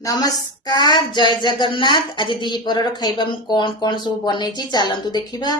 नमस्कार जय जगन्नाथ। आज द्विपर खाइबा मु कौन कौन सब बनई चलतु देखा।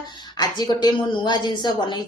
आज गोटे मु नुआ जिनस बनई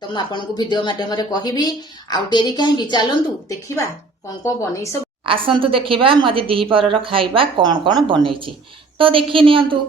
तो मुझे आपन को वीडियो माध्यम कहबी। आउ डेरी कहीं चलतु देखा कौन कौन बनई सब आसतु देखा। मुझे आज द्विपर खाइबा कौन कौन बनई तो देखी नियंतु।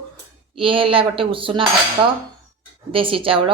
ये है गोटे उषुना भात देसी चाउल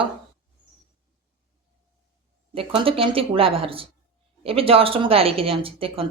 देखु केमती गुड़ा बाहर एवं जस्ट मु गाड़ी के देखु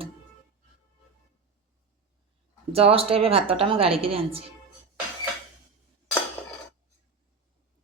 जस्ट एवं भातटा मु गाड़ी के आनी।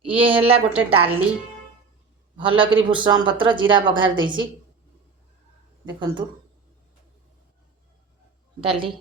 ये है गोटे डाली भल कर भूसंग पत्र जीरा बघार देसी देखु डाली।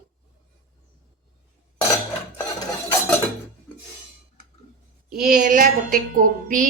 ये है गोटे कोबी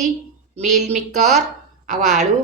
मिल मेकर आलू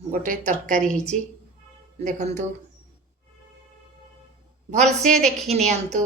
गोटे तरकारी होती देखु भल से देखी नियंतु।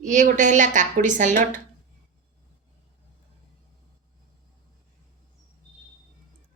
ये गोटे है काकुड़ी सालड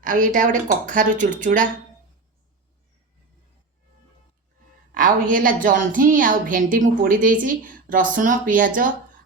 आईटा गोटे कखारु चुड़चुड़ा आउ ये जह्नी आउ भेंडी मु पोड़ी देसी रसुण पियाज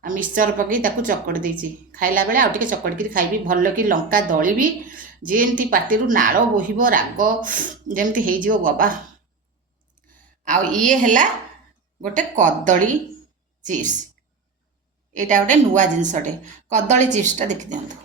मिक्सचर पकई ताकू चकड़ी देसी खाइला बेले आउ टिके चकड़ी खाइबी भल कि लंका दलिबी जेमती पाटिरु नाळ बोहिबो राग जेमती हे जिवो बाबा। आउ ये है गोटे कदली चिप्स एटा गोटे नुआ जिनसटे कदली चिप्सटा देखि दियंतु।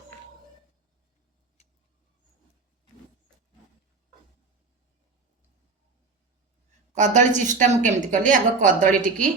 कदली चिप्सटा मु केमती कली आग कदली टिकी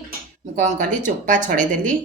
मु कौन कली चोपा छड़ेदेली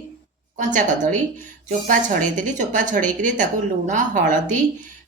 कंचा कदली चोपा छड़ेदेली चोपा छड़ेकरी ताकू लुण हलदी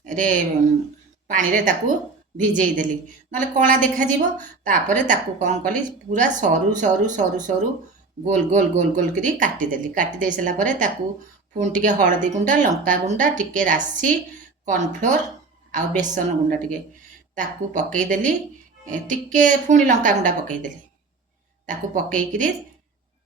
रे पानी रे ताकू भिजेदेली ना कला देखा तापर ताकू कौन कली पूरा सरू सरू सरू सरू गोल गोल गोल गोल करी काटिदेली काटी दे सारा पर ताकू पुणी टिके हलदी गुंडा लंका गुंडा टिके राशि कॉर्नफ्लोर आ बेसन गुंडा टिके ताकू पकईदेली टिके पुणी लंका गुंडा पकईदेली ताकू पकईकरी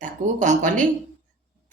ताकू कौन कली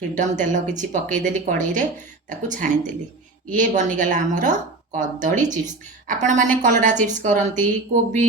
फ्रीडम तेल किसी पकईदेली कड़े ताकू छाणीदेली। ये बनीगला आमर कदली चिप्स। आपण माने कलरा चिप्स करती कोबी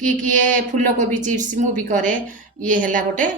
कि किए फूल कोबी चिप्स मु भी करे। ये है गोटे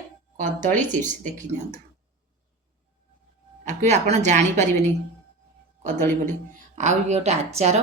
कदली चिप्स देखी नियंतु आपको आपण जानी पारिबेनी कदली बोली। आउ ये गोटे आचार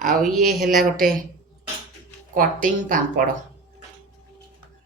आउ ये है गोटे कटिंग पापड़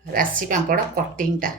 राशि पापड़ कटिंगटा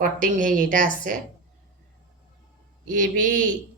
कटिंग है ये आसे। ये भी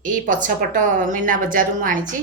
ये पछपट मीना बजार मु आनी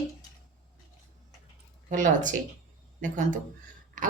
भल अच्छी देखु।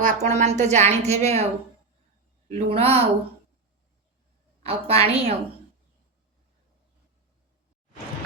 आपण मान तो जानी थे लुण आ पानी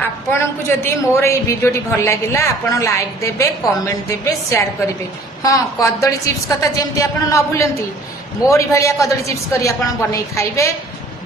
आपण को जदि मोर ये वीडियोटी भल लगिला आपण लाइक देबे कमेंट देबे शेयर करेंगे। हाँ कदली चिप्स कथा जमती आप न भूलती मोरी भाया कदली चिप्स करी आपण बनै खाइबे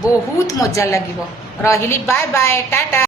बहुत मजा लगिबो। रहिली बाय बाय टाटा।